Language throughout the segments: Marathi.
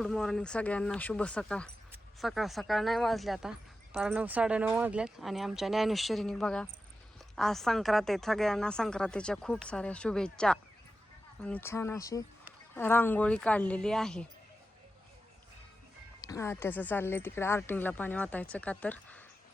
गुड मॉर्निंग सगळ्यांना. शुभ सकाळ. सकाळ सकाळ नाही वाजले आता, तर 9 साडेनऊ वाजल्यात. आणि आमच्या ज्ञानेश्वरीने बघा आज संक्रांत आहे. सगळ्यांना संक्रांतीच्या खूप साऱ्या शुभेच्छा. आणि छान अशी रांगोळी काढलेली आहे. त्याचं चाललंय तिकडे आर्टिंगला पाणी वाटायचं का तर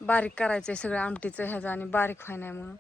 बारीक करायचंय सगळं आमटीचं ह्याचं, आणि बारीक व्हाय नाही म्हणून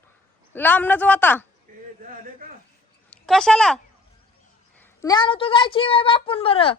लांबनच वाता. कशाला ज्ञानू तू जायची बाय बापून? बरं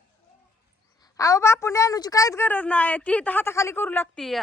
अहो बापू ज्ञानूची काहीच गरज नाही, ती तर हाताखाली करू लागती.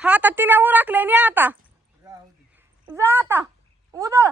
हातात तिने उरकलंय नाही. आता जा आता उदळ.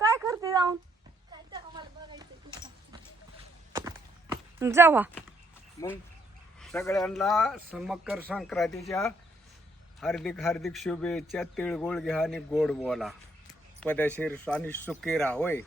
काय करते जाऊन? जावा मग सगळ्यांना मकर संक्रांतीच्या हार्दिक हार्दिक शुभेच्छा. तिळगुळ घ्या आणि गोड बोला. पदशीर आणि सुखी राहा. होय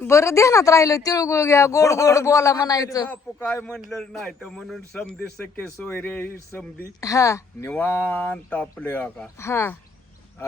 बरं ध्यानात राहिलं. तिळगुळ घ्या गोड गोड बोला म्हणायचं. बापू काय म्हणलं नाही तर म्हणून समधी सखे सोयरे ही समधी हा निवांत आपले का हा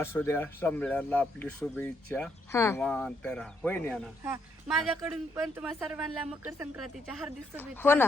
असू द्या. समळ्याला आपली शुभेच्छा. हा. निवांत राहा. होय ना. माझ्याकडून पण तुम्हा सर्वांना मकर संक्रांतीच्या हार्दिक शुभेच्छा. हो ना.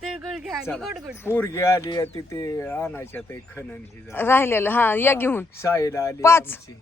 तिळगुळ घ्या आणि गोड गोड. पोरगी आली तिथे आणायच्या ते खनन ही राहिलेलं. हा या घेऊन. साईल आली 5. आमची.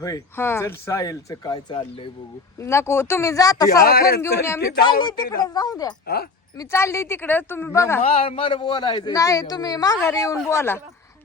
होय हा. चल साहिलचं काय चाललंय बघू. नको तुम्ही जाता ती सारं आहे फोन घेऊन या. तर मी ती चालली धावते तिकडे. ना. जाऊ द्या. हा? मी चालली तिकडे. तुम्ही बघा. मला बोलायचं नाही तुम्ही माघारी येऊन बोला.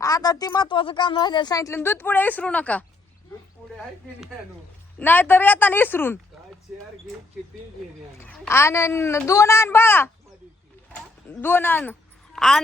आता ती महत्वाचं काम राहिलेलं सांगितलं. दूध पुढे विसरू नका, पुढे आहे की नाही आणू? नाहीतर येताना विसरून. काय चेअर घे किती घे आणू? आणि 2 आण बाळा. 2 आण. आ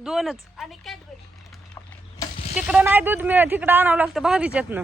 2च. आणि कॅडबरी. तिकडं नाही दूध मिळत, तिकडं आणावं लागतं भावीच्यातनं.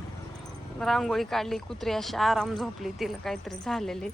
रांगोळी काढली. कुत्री अशी आराम झोपली. तिला काहीतरी झालेली,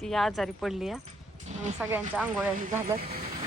ती आजारी पडली आहे. आणि सगळ्यांच्या आंघोळ्याही झाल्यात.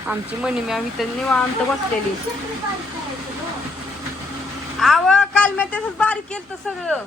आमची मनी मॅम इथं निवांत बसलेली. आव काल मी तसंच बारीक केलं तर सगळं.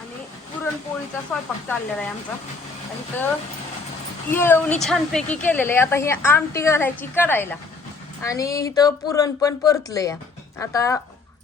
आणि पुरणपोळीचा स्वयंपाक चाललेला आहे आमचा. आणि इथं येळवणी छानपैकी केलेलं आहे. आता ही आमटी घालायची कढायला. आणि इथं पुरण पण परतलंय. आता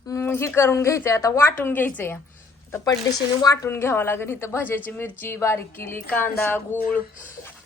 हे करून घ्यायचंय, आता वाटून घ्यायचंय. आता पड्डेशीने वाटून घ्यावं लागेल. इथं भाज्याची मिरची बारीक केली, कांदा गूळ.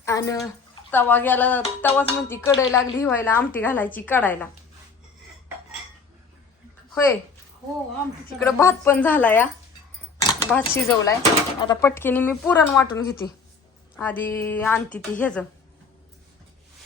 आणि तवा गेला. तवाच म्हणती कढई लागली हिवायला. आमटी घालायची कढायला. होय इकडं भात पण झाला या. भात शिजवलाय. आता पटकीने मी पुरण वाटून घेते. आधी आणते ती ह्याच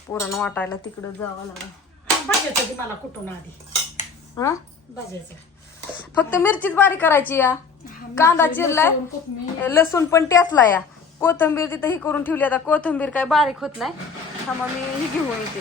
पुरण वाटायला तिकडं जावं लागेल. भाज्याचं मला कुठून आधी हा भाज्याचं फक्त मिरचीच बारीक करायची या. कांदा चिरलाय, लसूण पण टेचला या. कोथिंबीर तिथं ही करून ठेवली. आता कोथिंबीर काय बारीक होत नाही. थांबा मी ही घेऊन येते.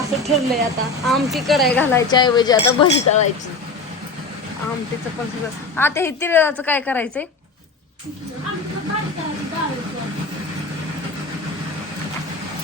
असं ठरलंय. आता आमटी कढाई घालायची ऐवजी आता भजी तळायची. आमटीचं पण सगळं. आता हे तिळाचं काय करायचंय?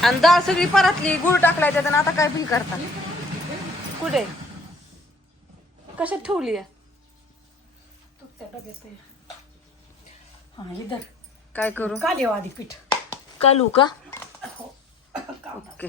आणि डाळ सगळी परतली, गुळ टाकलाय त्यात. आता काय भी करता? कुठे कशात ठेवली आहे? हा इधर काय करू? कालेव आधी पीठ कालू का? ओके.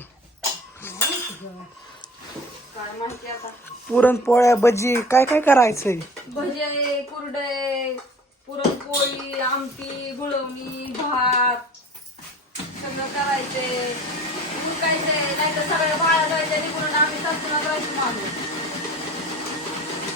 काय माहिती आता. पुरणपोळ्या भजी काय काय करायचंय? भजे, कुरडे, पुरणपोळी, आमटी, गुळवणी, भात सगळं करायचंय. उरकायचंय. नाही तर सगळ्या बाळा जायच्या निघून आम्ही सासूना जायचं मागून.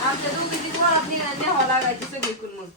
आमच्या दोघीची पोळात न्यावं लागायची सगळीकडून.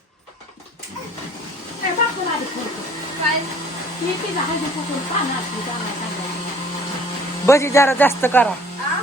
मग काय भजी जरा जास्त करा. आ?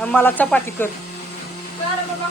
आणि मला चपाती कर. कर बाबा.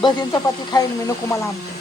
भजी आणि चपाती खाईन मी. नको मला आमचं.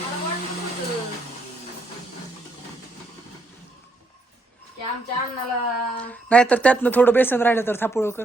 मला वाटत होतं की आमच्या अण्णाला. नाहीतर त्यातनं थोडं बेसन राहिलं तर थापुळ कर.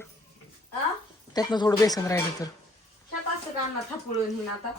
आ? त्यातनं थोडं बेसन राहिलं तर शेत असतं का अण्णा थापळून हिन आता?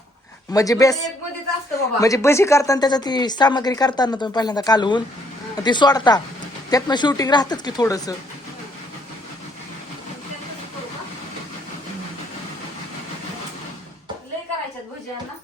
म्हणजे बेस एक मध्येच असतं बाबा. म्हणजे भजी करताना त्याच्यात ती सामग्री करताना तुम्ही पहिल्यांदा कालवून ती सोडता. त्यातनं शूटिंग राहतच की थोडस. लय करायच्यात भजी अण्णा.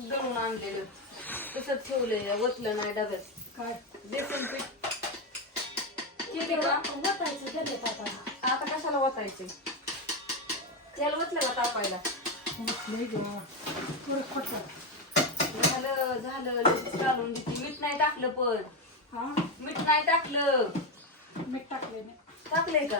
दळून आणलेलं तसंच ठेवलंय. वतलं नाही डब्यात. काय बेसन पीठ किती का? आता कशाला वतायचे? त्याला वतलं का तापायला? झालं लगेच काढून घेतली. मीठ नाही टाकलं पण मीठ नाही टाकलं. टाकलंय का?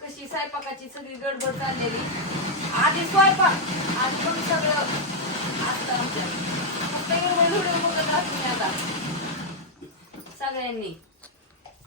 कशी स्वयंपाकाची सगळी गडबड चाललेली. आधी स्वयंपाक आणि मग सगळं असतं आमच्या. फक्त एवढं व्हिडिओ बघत असतो मी आता सगळ्यांनी.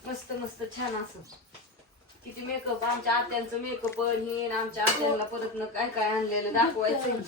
मस्त मस्त छान असं किती मेकअप आमच्या आत्यांचं मेकअप हे आमच्या आत्यांना परत न काय काय आणलेलं दाखवायचं.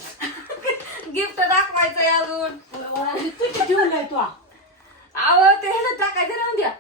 गिफ्ट दाखवायचंय अजून. अहो ते ह्याला टाकायचं राहून द्या.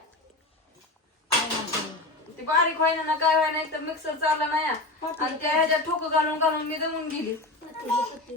ते बारीक व्हायना ना काय व्हाय नाही तर मिक्सर चालला नाही आणि त्या ह्याच्यात ठोकं घालून घालून मी दमून गेली.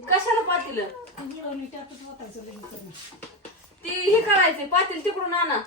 कशाला पातील ती हे करायचे पातील तिकडून आणा.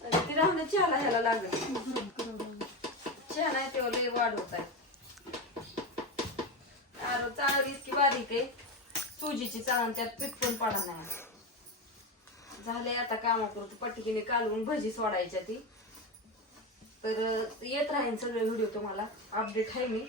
ती राहून दे. चहाला ह्याला लागत चहा नाही तेव्हा लय वाढवत आहे. चाळण इतकी बारीक आहे सुजीची चाळण त्यात पीठ पण पडा नाही. झाले आता काम करतो पटकीने कालवून भजी सोडायच्या ती. तर येत राहीन सगळे व्हिडिओ तुम्हाला अपडेट आहे मी.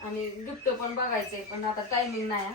आणि गिफ्ट पण बघायचंय पण आता टायमिंग नाही.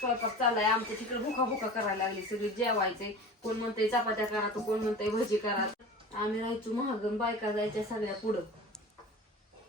स्वयंपाक चाललाय आमच्या तिकडे भुका भुका करायला लागली सगळी जेवायचे. कोण म्हणतंय चपात्या करा तर कोण म्हणतंय भजी करा. आम्ही राहायचो महागण बायका जायच्या सगळ्या पुढं.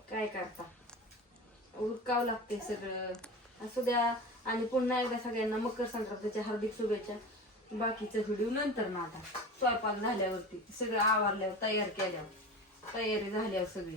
काय करता उरकावं लागते सगळं. असू द्या. आणि पुन्हा एकदा सगळ्यांना मकर संक्रांतीच्या हार्दिक शुभेच्छा. बाकीचं व्हिडिओ नंतर ना आता स्वयंपाक झाल्यावरती सगळं आवरल्यावर तयार केल्यावर तयारी झाल्यावर सगळी